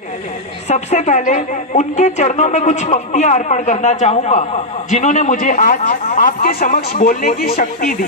सबसे पहले उनके चरणों में कुछ पंक्तियां अर्पण करना चाहूंगा जिन्होंने मुझे आज आपके समक्ष बोलने की शक्ति दी।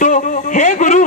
तो हे गुरु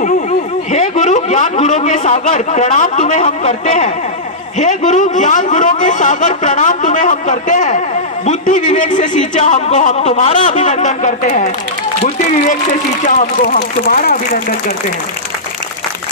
ज्ञान गुरु के सागर प्रणाम तुम्हें हम करते हैं। हे गुरु ज्ञान गुरु के सागर प्रणाम तुम्हें हम करते हैं। बुद्धि विवेक से सींचा हमको, हम तुम्हारा अभिनंदन करते हैं। बुद्धि विवेक से सींचा हमको, हम तुम्हारा अभिनंदन करते हैं।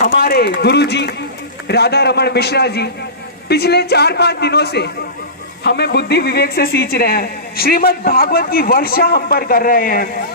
हमारे गुरु जी राधा रमन मिश्रा जी पिछले 4-5 दिनों से हमें बुद्धि विवेक से सींच रहे हैं, श्रीमद् भागवत की वर्षा हम पर कर रहे हैं।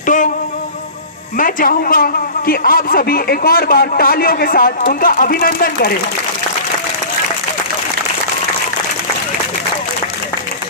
तो मैं चाहूंगा कि आप सभी एक और बार तालियों के साथ उनका अभिनंदन करें।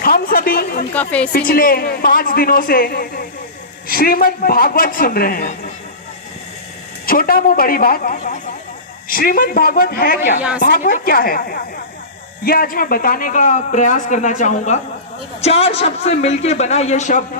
हम सभी उनका पिछले 5 दिनों से श्रीमद् भागवत सुन रहे हैं। छोटा मुंह बड़ी बात, श्रीमद् भागवत है क्या, भागवत क्या है, यह आज मैं बताने का प्रयास करना चाहूंगा। 4 शब्द से मिलकर बना यह शब्द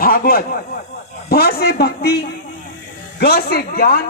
भागवत। भ से भक्ति, ग से ज्ञान,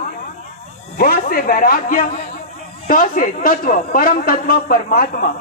व से वैराग्य, त से तत्व, परम तत्व परमात्मा।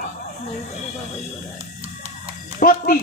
भक्ति,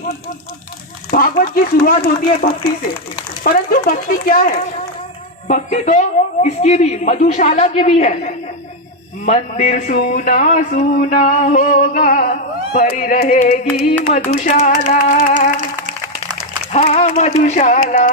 भागवत की शुरुआत होती है भक्ति से, परंतु भक्ति क्या है? भक्ति तो इसकी भी, मधुशाला की भी है। मंदिर सूना सूना होगा, परी रहेगी मधुशाला, हाँ मधुशाला।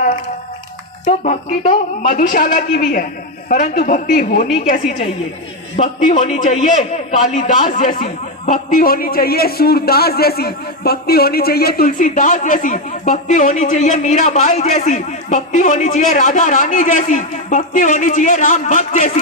तो भक्ति तो मधुशाला की भी है, परंतु भक्ति होनी कैसी चाहिए? भक्ति होनी चाहिए कालिदास जैसी, भक्ति होनी चाहिए सूरदास जैसी, भक्ति होनी चाहिए तुलसीदास जैसी, भक्ति होनी चाहिए मीराबाई जैसी, भक्ति होनी चाहिए राधा रानी जैसी, भक्ति होनी चाहिए राम भक्त जैसी।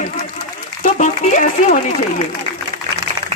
तो भक्ति ऐसी होनी चाहिए।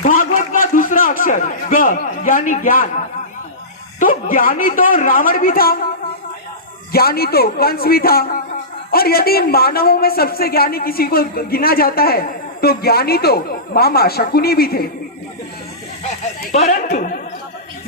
भागवत का दूसरा अक्षर ग यानी ज्ञान। तो ज्ञानी तो रावण भी था, ज्ञानी तो कंस भी था, और यदि मानवों में सबसे ज्ञानी किसी को गिना जाता है तो ज्ञानी तो मामा शकुनी भी थे। परंतु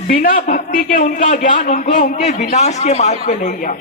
बिना भक्ति के उनका ज्ञान उनको उनके विनाश के मार्ग पे ले गया।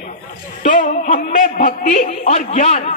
तो हम में भक्ति और ज्ञान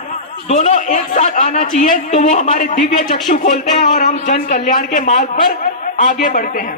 दोनों एक साथ आना चाहिए, तो वो हमारे दिव्य चक्षु खोलते हैं और हम जन कल्याण के मार्ग पर आगे बढ़ते हैं।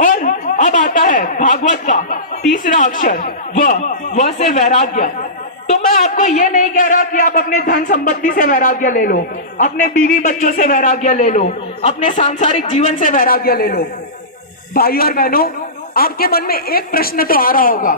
और अब आता है भागवत का तीसरा अक्षर व से वैराग्य। तो मैं आपको ये नहीं कह रहा कि आप अपने धन संपत्ति से वैराग्य ले लो, अपने बीवी बच्चों से वैराग्य ले लो, अपने सांसारिक जीवन से वैराग्य ले लो। भाई और बहनों, आपके मन में एक प्रश्न तो आ रहा होगा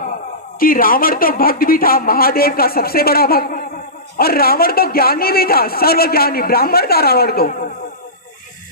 कि रावण तो भक्त भी था, महादेव का सबसे बड़ा भक्त, और रावण तो ज्ञानी भी था, सर्वज्ञानी ब्राह्मण था रावण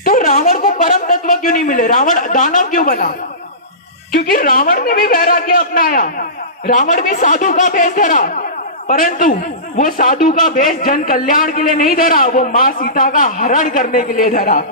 तो रावण को परम तत्व क्यों नहीं मिले? रावण दानव क्यों बना? क्योंकि रावण ने भी वैराग्य अपनाया, रावण भी साधु का भेष धरा, परंतु वो साधु का भेष जन कल्याण के लिए नहीं धरा, वो मां सीता का हरण करने के लिए धरा।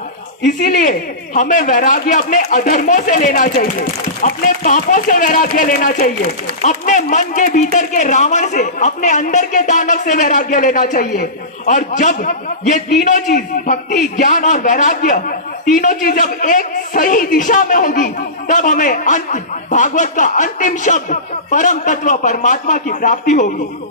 इसीलिए हमें वैराग्य अपने अधर्मों से लेना चाहिए, अपने पापों से वैराग्य लेना चाहिए, अपने मन के भीतर के रावण से, अपने अंदर के दानव से वैराग्य लेना चाहिए। और जब ये तीनों चीज, भक्ति, ज्ञान और वैराग्य, तीनों चीज जब एक सही दिशा में होगी, तब हमें अंत भागवत का अंतिम शब्द परम तत्व परमात्मा की प्राप्ति होगी।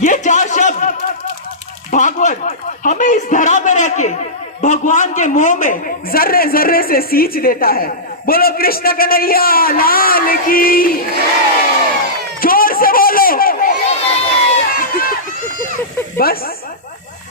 ये 4 शब्द भागवत हमें इस धरा में रह के भगवान के मुंह में जर्रे जर्रे से सींच देता है। बोलो कृष्ण कन्हैया लाल की, जोर से बोलो। बस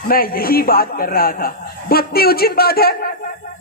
मैं यही बात कर रहा था। भक्ति उचित बात है,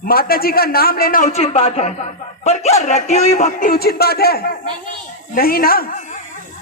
माता जी का नाम लेना उचित बात है, पर क्या रटी हुई भक्ति उचित बात है? नहीं ना,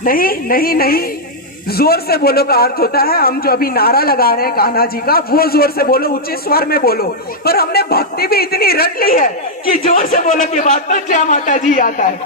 नहीं नहीं नहीं। जोर से बोलो का अर्थ होता है, हम जो अभी नारा लगा रहे हैं कान्हा जी का, वो जोर से बोलो, ऊंचे स्वर में बोलो। पर हमने भक्ति भी इतनी रट ली है कि जोर से बोलो के बाद तो जय माता जी आता है।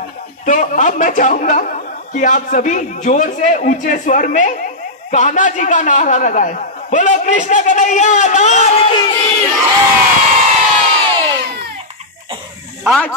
तो अब मैं चाहूंगा कि आप सभी जोर से ऊंचे स्वर में कान्हा जी का नारा लगाए। बोलो कृष्ण कन्हैया लाल की। आज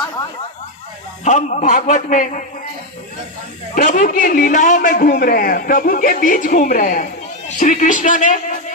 हम भागवत में प्रभु की लीलाओं में घूम रहे हैं, प्रभु के बीच घूम रहे हैं। श्री कृष्ण ने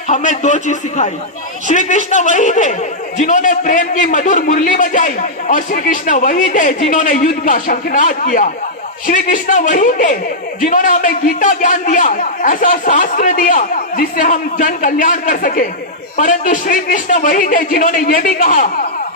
हमें 2 चीज सिखाई। श्री कृष्ण वही थे जिन्होंने प्रेम की मधुर मुरली बजाई, और श्री कृष्ण वही थे जिन्होंने युद्ध का शंखनाद किया। श्री कृष्ण वही थे जिन्होंने हमें गीता ज्ञान दिया, ऐसा शास्त्र दिया जिससे हम जन कल्याण कर सके। परंतु श्री कृष्ण वही थे जिन्होंने ये भी कहा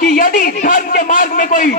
कि यदि धर्म के मार्ग में कोई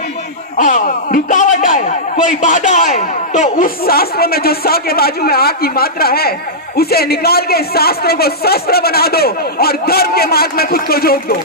रुकावट आए, कोई बाधा आए, तो उस शास्त्र में जो सा के बाजू में आ की मात्रा है उसे निकाल के शास्त्रों को शस्त्र बना दो और धर्म के मार्ग में खुद को झोंक दो।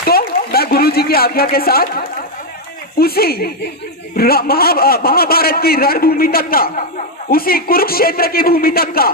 तो मैं गुरुजी की आज्ञा के साथ उसी महाभारत की रणभूमि तक का, उसी कुरुक्षेत्र की भूमि तक का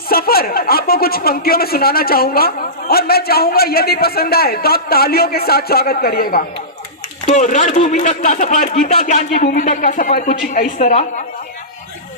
सफर आपको कुछ पंक्तियों में सुनाना चाहूंगा और मैं चाहूंगा यदि पसंद आए तो आप तालियों के साथ स्वागत करिएगा। तो रणभूमि तक का सफर, गीता ज्ञान की भूमि तक का सफर कुछ इस तरह।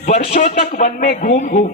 वर्षों तक वन में घूम घूम,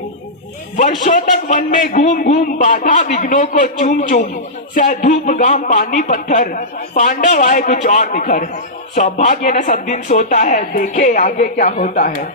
वर्षों तक वन में घूम घूम, बाधा विघ्नों को चूम चूम, सह धूप गाम पानी पत्थर, पांडव आए कुछ और निखर, सौभाग्य न सब दिन सोता है, देखे आगे क्या होता है।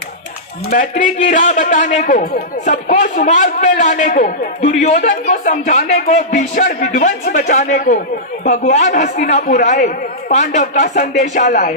मैत्री की राह बताने को, सबको सुमार्ग पे लाने को, दुर्योधन को समझाने को, भीषण विध्वंस बचाने को, भगवान हस्तिनापुर आए, पांडव का संदेशा लाए।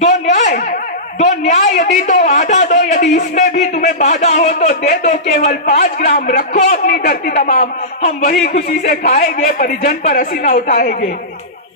दो न्याय यदि तो आधा दो, यदि इसमें भी तुम्हें बाधा हो तो दे दो केवल 5 ग्राम, रखो अपनी धरती तमाम, हम वही खुशी से खाएंगे, परिजन पर हंसी न उठाएंगे।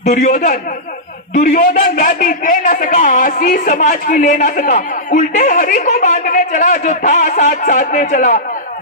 दुर्योधन वह भी दे न सका, आशीष समाज की ले न सका, उल्टे हरि को बांधने चला, जो था साथ साधने चला।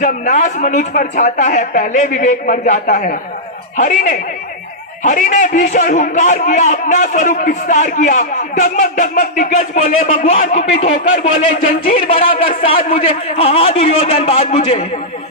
जब नाश मनुष्य पर छाता है, पहले विवेक मर जाता है। हरि ने भीषण हुंकार किया, अपना स्वरूप विस्तार किया, डगमग डगमग दिग्गज बोले, भगवान कुपित होकर बोले, जंजीर बढ़ाकर साथ मुझे, हाँ दुर्योधन बाद मुझे।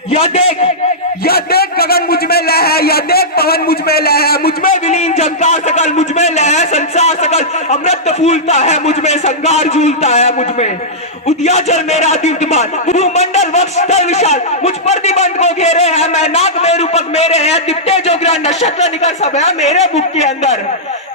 यह देख गगन मुझ में लय है, यह देख पवन मुझ में लय है, मुझ में विलीन झंकार सकल, मुझ में लय है संसार सकल, अमृत फूलता है मुझ में, संगार झूलता है मुझ में। उद्याचल मेरा दीप्तमान, भूमंडल वक्ष स्थल विशाल, मुझ पर दिबंध को घेरे हैं, मैं नाग में रूपक मेरे हैं, दिप्ते जो ग्रह नक्षत्र निकल सब है मेरे मुख के अंदर।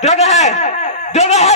जगह है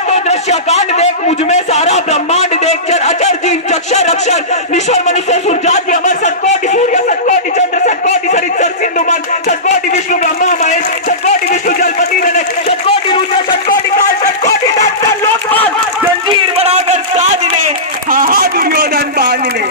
तो दृश्य कांड देख, मुझ में सारा ब्रह्मांड देख, चर अचर जीव चक्षर अक्षर, निश्वर मनुष्य सूर्यादि अमर, सतकोटि सूर्य सतकोटि चंद्र सतकोटि सरित सिंधु मन, सतकोटि विष्णु ब्रह्मा महेश, सतकोटि विष्णु जलपति गणेश, सतकोटि रुद्र सतकोटि काल सतकोटि दत्त लोकपाल, जंजीर बढ़ाकर साधने, हाँ दुर्योधन बांधने।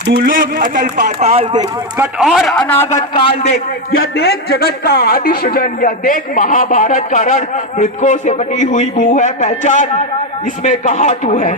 भूलोक अतल पाताल देख, कट और अनागत काल देख, यह देख जगत का आदि सृजन, यह देख महाभारत का रण, मृतकों से कटी हुई भू है पहचान, इसमें कहा तू है।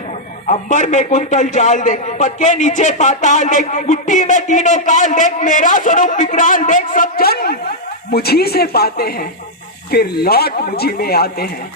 अंबर में कुंतल जाल देख, पद के नीचे पाताल देख, मुट्ठी में तीनों काल देख, मेरा स्वरूप विकराल देख, सब जन मुझी से पाते हैं, फिर लौट मुझी में आते हैं।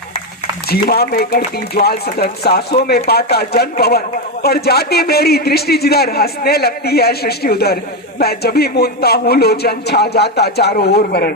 जीवा में करती ज्वाल सदन, सांसों में पाता जन पवन, पर जाती मेरी दृष्टि जिधर, हंसने लगती है सृष्टि उधर। मैं जब भी मूंदता हूँ लोचन, छा जाता चारों ओर वरण।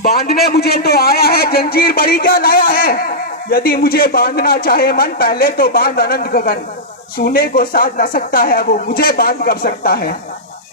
बांधने मुझे तो आया है, जंजीर बड़ी क्या लाया है, यदि मुझे बांधना चाहे मन, पहले तो बांध अनंत गगन, सुने को साध न सकता है वो, मुझे बांध कर सकता है।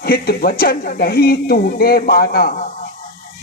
हित वचन नहीं तूने माना,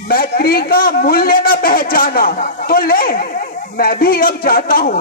मैत्री का मूल्य न पहचाना, तो ले मैं भी अब जाता हूँ,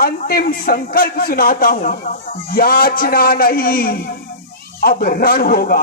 अंतिम संकल्प सुनाता हूँ, याचना नहीं अब रण होगा,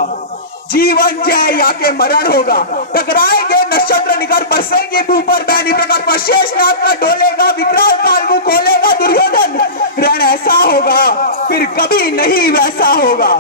जीवन जय या के मरण होगा। टकराएंगे नक्षत्र निकर, बरसेंगे मुंह पर बैनी प्रकार पर, शेषनाग का डोलेगा, विकराल काल मुंह खोलेगा दुर्योधन। रण ऐसा होगा फिर कभी नहीं वैसा होगा,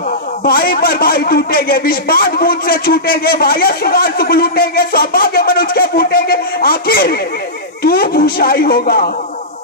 भाई पर भाई टूटेंगे, विषपात बूंद से छूटेंगे, वायु सुगार सुख लूटेंगे, सौभाग्य मनुष्य के फूटेंगे, आखिर तू भूषाई होगा,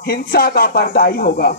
हिंसा का पर्दाई होगा।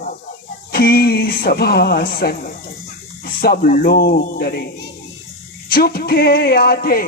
थी सभासन, सब लोग डरे, चुप थे या थे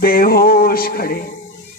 बेहोश खड़े,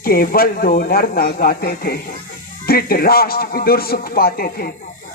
केवल 2 नर ना गाते थे, धृतराष्ट्र विदुर सुख पाते थे,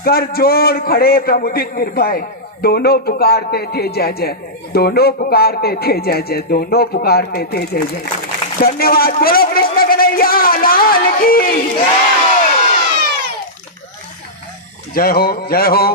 कर जोड़ खड़े प्रमुदित निर्भय, दोनों पुकारते थे जय जय, दोनों पुकारते थे जय जय, दोनों पुकारते थे जय जय। धन्यवाद। बोलो कृष्ण कन्हैया लाल की जय हो जय हो।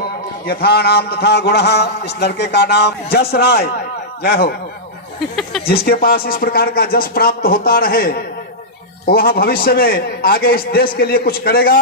यथा नाम तथा गुणः, इस लड़के का नाम जस राय, जय हो। जिसके पास इस प्रकार का जस प्राप्त होता रहे वह भविष्य में आगे इस देश के लिए कुछ करेगा।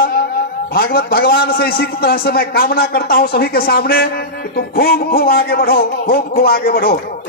भागवत भगवान से इसी तरह से मैं कामना करता हूं सभी के सामने कि तुम खूब खूब आगे बढ़ो, खूब खूब आगे बढ़ो।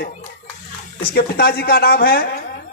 इसके पिताजी का नाम है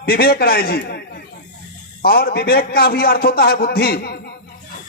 विवेक राय जी, और विवेक का भी अर्थ होता है बुद्धि,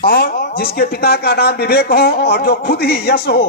और जिसके पिता का नाम विवेक हो और जो खुद ही यश हो,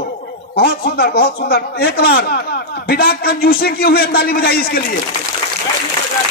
बहुत सुंदर बहुत सुंदर। एक बार बिना कंजूसी किए हुए ताली बजाइए इसके लिए,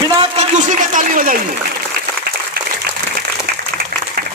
बिना कंजूसी के ताली बजाइए।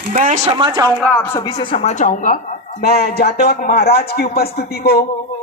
मैं क्षमा चाहूंगा, आप सभी से क्षमा चाहूंगा। मैं जाते वक्त महाराज की उपस्थिति को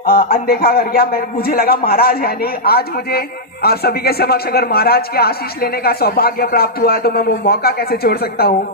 अनदेखा कर गया। मुझे लगा महाराज है नहीं। आज मुझे आप सभी के समक्ष अगर महाराज के आशीष लेने का सौभाग्य प्राप्त हुआ है तो मैं वो मौका कैसे छोड़ सकता हूँ।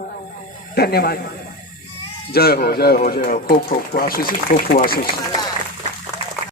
धन्यवाद। जय हो जय हो जय हो। खूब खूब आशीष, खूब खूब आशीष।